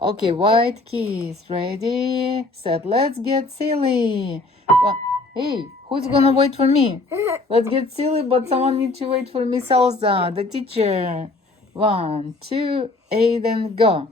Okay, white keys. Ready, set, let's get silly. Well, hey, who's gonna wait for me? Let's get silly, but someone needs to wait for Miss Elsa, the teacher. 1, 2, Aiden, go.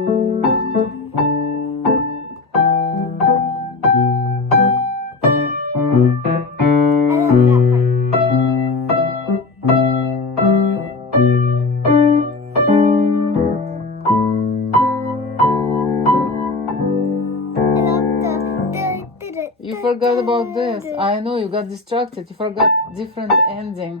You forgot about this. I know, you got distracted. You forgot different ending.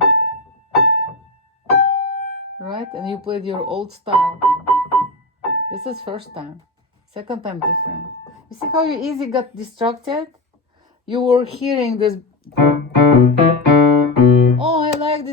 Right? And you played your old style. This is first time. Second time different. You see how you easy got distracted? You were hearing this. Oh, I like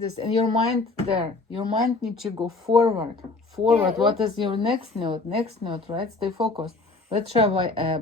this. And your mind there. Your mind needs to go forward. What is your next note? Right? Stay focused. Let's try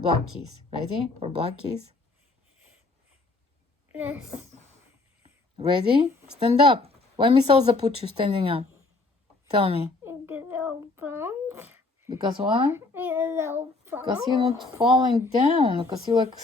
black keys. Ready for black keys? Yes. Ready? Stand up. Why Miss Elsa put you standing up? Tell me. Because what? Because you're not falling down. Because you're like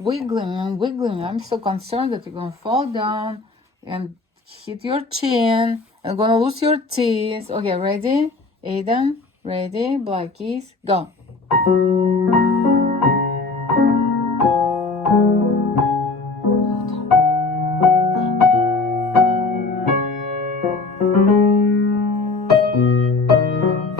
wiggling and wiggling. I'm so concerned that you're going to fall down and hit your chin and going to lose your teeth. Okay, ready? Aiden, ready? Black keys, go.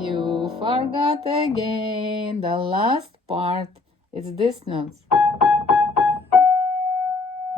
You forgot again. The last part is this note.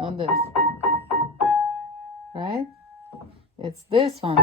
Not this. Right? It's this one.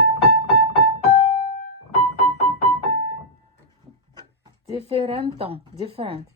Different.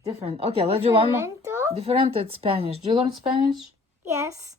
Okay, let's do one more. Different is Spanish. Do you learn Spanish? Yes.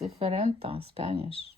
Differento, Spanish.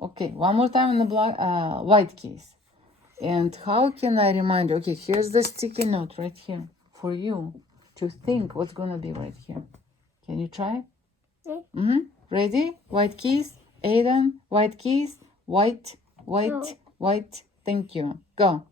Okay, one more time in the white keys. And how can I remind you? Okay, here's the sticky note right here for you to think what's gonna be right here. Can you try? Mm-hmm. Ready? White keys. Aiden, white keys. White. Thank you. Go.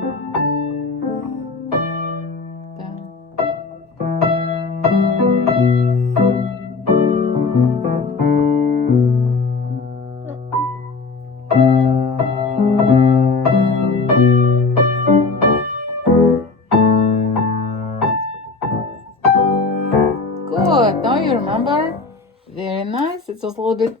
Good. Now you remember? Very nice. It's a little bit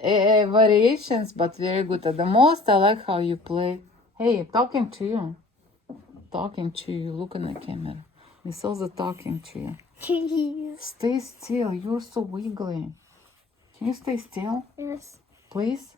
variations, but very good. At the most, I like how you play. Hey, talking to you. Look in the camera. Miss Elsa talking to you. Please. Stay still. You're so wiggly. Can you stay still? Yes. Please?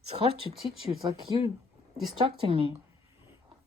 It's hard to teach you. It's like you're distracting me.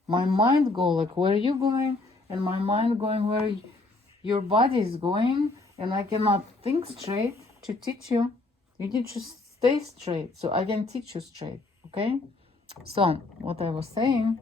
My mind go like, where are you going? And my mind going where your body is going. And I cannot think straight to teach you. You need to stay straight so I can teach you straight. Okay? So, what I was saying,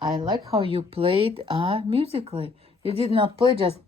I like how you played musically. You did not play just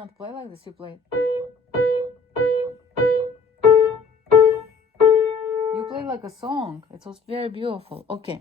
not play like this. You play. You play like a song. It was very beautiful. Okay.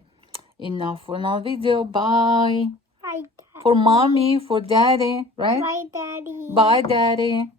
Enough for now video. Bye. Bye, Daddy. For mommy, for daddy, right? Bye, Daddy. Bye, daddy.